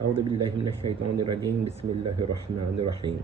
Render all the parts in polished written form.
اعوذ باللہ من الشیطان الرجیم، بسم اللہ الرحمن الرحیم۔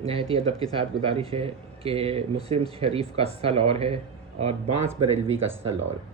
نہایت ہی ادب کے ساتھ گزارش ہے کہ مسلم شریف کا سل اور ہے اور بانس بریلوی کا سل اور ہے۔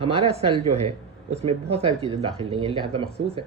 ہمارا سل جو ہے اس میں بہت ساری چیزیں داخل نہیں ہیں، لہذا مخصوص ہے۔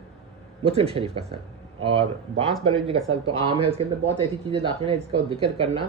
مسلم شریف کا سل اور بانس بریلوی کا سل تو عام ہے، اس کے اندر بہت ایسی چیزیں داخل ہیں جس کا ذکر کرنا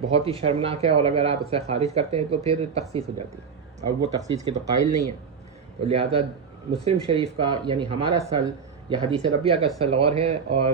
بہت ہی شرمناک ہے، اور اگر آپ اسے خارج کرتے ہیں تو پھر تخصیص ہو جاتی ہے، اور وہ تخصیص کے تو قائل نہیں ہیں۔ تو لہذا مسلم شریف کا یعنی ہمارا سل یا حدیث ربیہ کا سل اور ہے، اور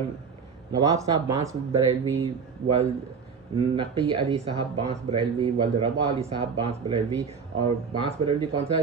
نواب صاحب بانس بریلوی ولد نقی علی صاحب بانس بریلوی ولد ربا علی صاحب بانس بریلوی، اور بانس بریلوی کون سا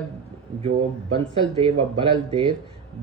جو بنسل دیو و برل دیو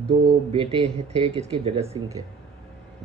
دو بیٹے تھے کس کے، جگت سنگھ کے،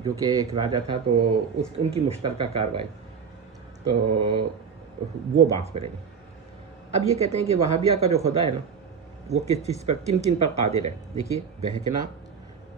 جو کہ ایک راجہ تھا، تو ان کی مشترکہ کاروائی، تو وہ بانس بریلوی۔ اب یہ کہتے ہیں کہ وہابیہ کا جو خدا ہے نا وہ کس چیز پر کن کن پر قادر ہے۔ دیکھیے، بہکنا،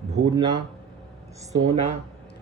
بھولنا، سونا،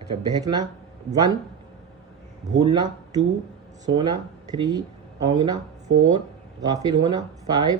اچھا بہکنا 1، بھولنا 2، سونا 3، اونگنا 4، غافل ہونا 5،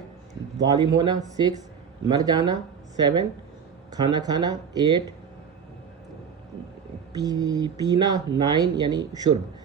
ظالم ہونا 6، مر جانا 7، کھانا کھانا 8، پینا 9 یعنی شرب،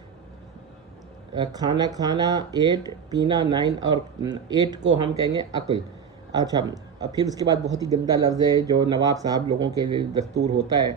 کھانا کھانا 8، پینا 9، اور 8 کو ہم کہیں گے عقل۔ اچھا، پھر اس کے بعد بہت ہی گندا لفظ ہے جو نواب صاحب لوگوں کے لیے دستور ہوتا ہے،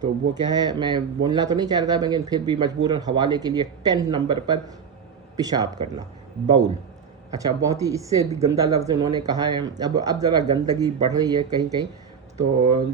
تو وہ کیا ہے، میں بولنا تو نہیں چاہ رہا تھا لیکن پھر بھی مجبوراً حوالے کے لیے 10 نمبر پر پیشاب کرنا، باؤل۔ اچھا، بہت ہی اس سے بھی گندا لفظ انہوں نے کہا ہے۔ اب ذرا گندگی بڑھ رہی ہے کہیں کہیں، تو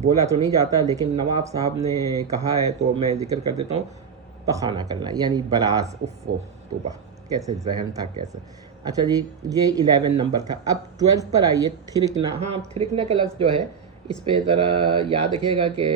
بولا تو نہیں جاتا لیکن نواب صاحب نے کہا ہے تو میں ذکر کر دیتا ہوں، پخانہ کرنا یعنی براز، افو توبہ، کیسے ذہن تھا کیسے۔ اچھا جی، یہ 11 نمبر تھا۔ اب 12 پر آئیے، تھرکنا۔ ہاں، تھرکنا کا لفظ جو ہے اس پہ ذرا یاد رکھیے گا کہ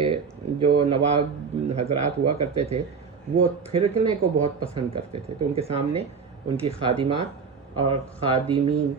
جو نواب حضرات ہوا کرتے تھے وہ تھرکنے کو بہت پسند کرتے تھے، تو ان کے سامنے ان کی خادمات اور خادمین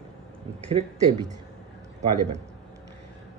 تھرکتے بھی تھے غالباً۔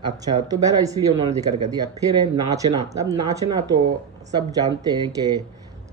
اچھا، تو بہرحال اس لیے انہوں نے ذکر کر دیا۔ پھر ہے ناچنا۔ اب ناچنا تو سب جانتے ہیں کہ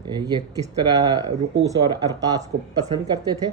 یہ کس طرح رقوص اور ارقاص کو پسند کرتے تھے،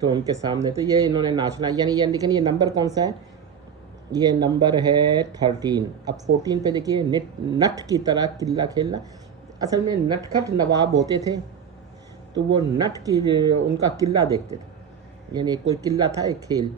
تو ان کے سامنے تو یہ انہوں نے ناچنا، یعنی یہ لیکن یہ نمبر کون سا ہے، یہ نمبر ہے 13۔ اب 14 پہ دیکھیے، نٹ کی طرح قلہ کھیلنا۔ اصل میں نٹ کھٹ نواب ہوتے تھے تو وہ نٹ کی ان کا قلہ دیکھتے تھے، یعنی کوئی قلہ تھا ایک کھیل،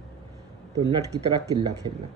تو نٹ کی طرح قلہ کھیلنا۔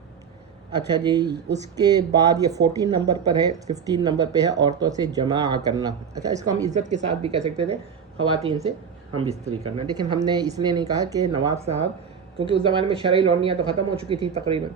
اچھا جی، اس کے بعد یہ 14 نمبر پر ہے، 15 نمبر پہ ہے عورتوں سے جمع کرنا۔ اچھا، اس کو ہم عزت کے ساتھ بھی کہہ سکتے تھے، خواتین سے ہم بستری کرنا، لیکن ہم نے اس لیے نہیں کہا کہ نواب صاحب، کیونکہ اس زمانے میں شرعی لونیاں تو ختم ہو چکی تھی تقریباً،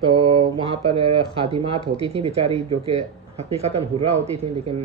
تو وہاں پر خادمات ہوتی تھیں بیچاری، جو کہ حقیقتاً حرہ ہوتی تھیں لیکن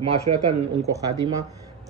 معاشرتاً ان کو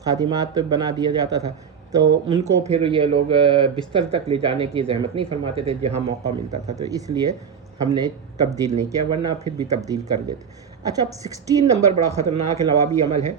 خادمات بنا دیا جاتا تھا، تو ان کو پھر یہ لوگ بستر تک لے جانے کی زحمت نہیں فرماتے تھے جہاں موقع ملتا تھا، تو اس لیے ہم نے تبدیل نہیں کیا، ورنہ پھر بھی تبدیل کر دیتے۔ اچھا، اب 16 نمبر بڑا خطرناک نوابی عمل ہے،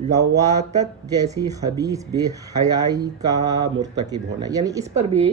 لواطت جیسی خبیث بے حیائی کا مرتکب ہونا، یعنی اس پر بھی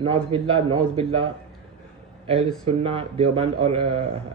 نوز باللہ اہل سنہ دیوبند اور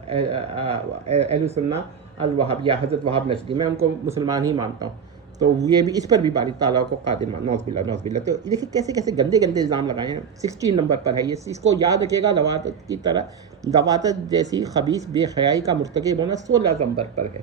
اہل سنہ الوہابیہ حضرت وہاب نجدی، میں ان کو مسلمان ہی مانتا ہوں، تو یہ بھی اس پر بھی باری تعالیٰ کو قادر مان، نوز باللہ۔ تو دیکھیں کیسے کیسے گندے گندے الزام لگائے ہیں۔ 16 نمبر پر ہے یہ، اس کو یاد رکھیے گا، لواطت کی طرح لواطت جیسی خبیث بے حیائی کا مرتکب ہونا 16 نمبر پر ہے۔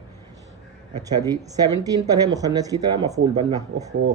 اچھا جی، 17 پر ہے مخنث کی طرح مفعول بننا، اوہو،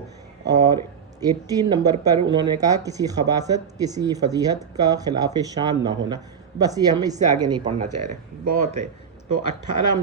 اور 18 نمبر پر انہوں نے کہا کسی خباثت کسی فضیحت کا خلاف شان نہ ہونا۔ بس یہ ہم اس سے آگے نہیں پڑھنا چاہ رہے، بہت ہے۔ تو 18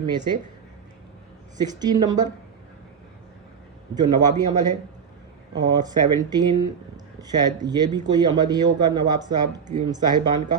میں سے 16 نمبر جو نوابی عمل ہے، اور 17 شاید یہ بھی کوئی عمل ہی ہوگا نواب صاحبان کا،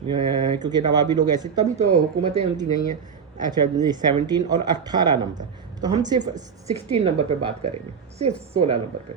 کیونکہ نوابی لوگ ایسے، تبھی تو حکومتیں ان کی نہیں ہیں۔ اچھا، 17 اور 18 نمبر، تو ہم صرف 16 نمبر پہ بات کریں گے، صرف 16 نمبر پہ،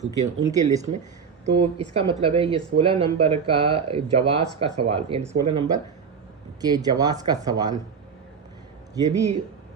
کیونکہ ان کے لسٹ میں، تو اس کا مطلب ہے یہ 16 نمبر کا جواز کا سوال، یعنی 16 نمبر کے جواز کا سوال، یہ بھی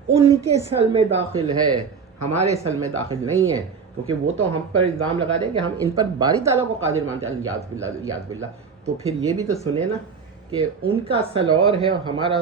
ان کے سل میں داخل ہے، ہمارے سل میں داخل نہیں ہے، کیونکہ وہ تو ہم پر الزام لگا دیں کہ ہم ان پر باری تعالیٰ کو قادر مانتے ہیں، یاذ باللہ، تو پھر یہ بھی تو سنیں نا کہ ان کا سل اور ہے اور ہمارا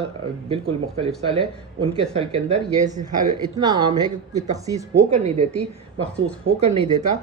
بالکل مختلف سل ہے۔ ان کے سل کے اندر یہ اتنا عام ہے کہ کوئی تخصیص ہو کر نہیں دیتی، مخصوص ہو کر نہیں دیتا،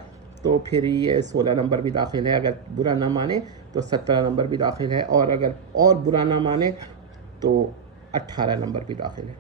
تو پھر یہ 16 نمبر بھی داخل ہے، اگر برا نہ مانے تو 17 نمبر بھی داخل ہے، اور اگر اور برا نہ مانے تو 18 نمبر بھی داخل ہے۔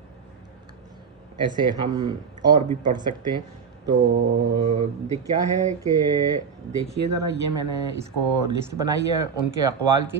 ایسے ہم اور بھی پڑھ سکتے ہیں۔ تو کیا ہے کہ دیکھیے ذرا، یہ میں نے اس کو لسٹ بنائی ہے ان کے اقوال کی،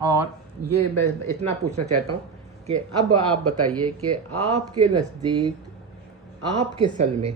اور یہ میں اتنا پوچھنا چاہتا ہوں کہ اب آپ بتائیے کہ آپ کے نزدیک آپ کے سل میں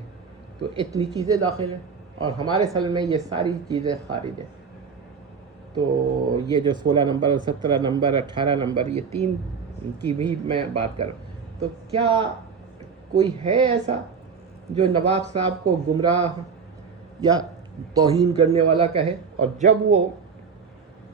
تو اتنی چیزیں داخل ہیں اور ہمارے سل میں یہ ساری چیزیں خارج ہیں۔ تو یہ جو 16 نمبر، 17 نمبر، 18 نمبر، یہ 3 کی بھی میں بات کر رہا ہوں، تو کیا کوئی ہے ایسا جو نواب صاحب کو گمراہ یا توہین کرنے والا کہے، اور جب وہ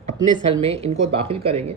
اپنے سل میں ان کو داخل کریں گے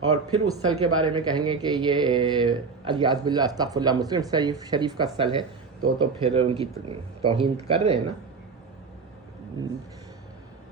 اور پھر اس سل کے بارے میں کہیں گے کہ یہ الیاذ باللہ استغفر اللہ مسلم شریف کا سل ہے، تو پھر ان کی توہین کر رہے ہیں نا،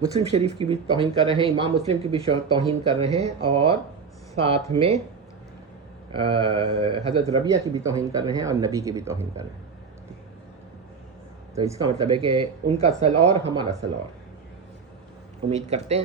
مسلم شریف کی بھی توہین کر رہے ہیں، امام مسلم کی بھی توہین کر رہے ہیں، اور ساتھ میں حضرت ربیہ کی بھی توہین کر رہے ہیں اور نبی کی بھی توہین کر رہے ہیں۔ تو اس کا مطلب ہے کہ ان کا سل اور ہمارا سل اور۔ امید کرتے ہیں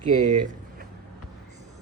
کہ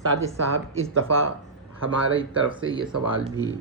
ساجد صاحب اس دفعہ ہماری طرف سے یہ سوال بھی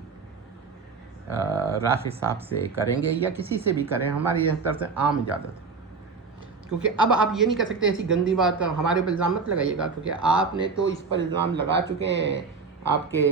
راشد صاحب سے کریں گے، یا کسی سے بھی کریں، ہماری طرف سے عام اجازت، کیونکہ اب آپ یہ نہیں کہہ سکتے ایسی گندی بات ہمارے اوپر الزام مت لگائیے گا، کیونکہ آپ نے تو اس پر الزام لگا چکے ہیں، آپ کے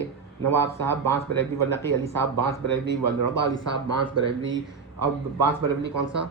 نواب صاحب بانس بریلوی، ونقی علی صاحب بانس بریلوی، ولرضا علی صاحب بانس بریلوی، اور بانس بریلوی کون سا،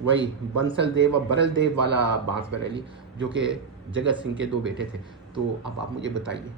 وہی بنسل دیو اور برل دیو والا بانس بریلی، جو کہ جگت سنگھ کے 2 بیٹے تھے۔ تو اب آپ مجھے بتائیے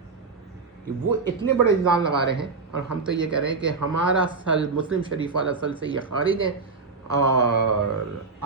کہ وہ اتنے بڑے الزام لگا رہے ہیں، اور ہم تو یہ کہہ رہے ہیں کہ ہمارا سل مسلم شریف والا سل سے یہ خارج ہے، اور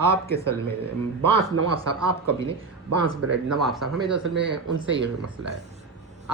آپ کے سل میں بانس نواب صاحب، آپ کبھی نہیں، بانس بریڈ نواب صاحب، ہمیں اصل میں ان سے یہ مسئلہ ہے،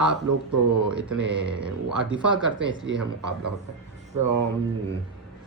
آپ لوگ تو اتنے دفاع کرتے ہیں، اس لیے ہم مقابلہ ہوتا ہے۔ تو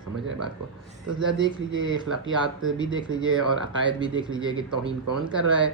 سمجھ رہے ہیں بات کو؟ تو ذرا دیکھ لیجئے، اخلاقیات بھی دیکھ لیجئے اور عقائد بھی دیکھ لیجئے کہ توہین کون کر رہا ہے،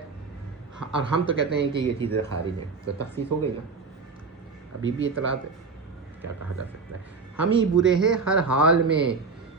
اور ہم تو کہتے ہیں کہ یہ چیزیں خارج ہیں، تو تخصیص ہو گئی نا، ابھی بھی اعتراض ہے، کیا کہا جا سکتا ہے؟ ہم ہی برے ہیں ہر حال میں،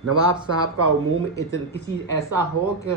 نواب صاحب کا عموم کسی ایسا ہو کہ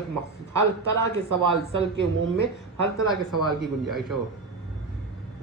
ہر طرح کے سوال، سل کے عموم میں ہر طرح کے سوال کی گنجائش ہو،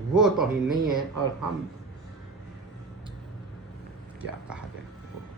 وہ توہین نہیں ہے، اور ہم کیا کہا جائے،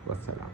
والسلام۔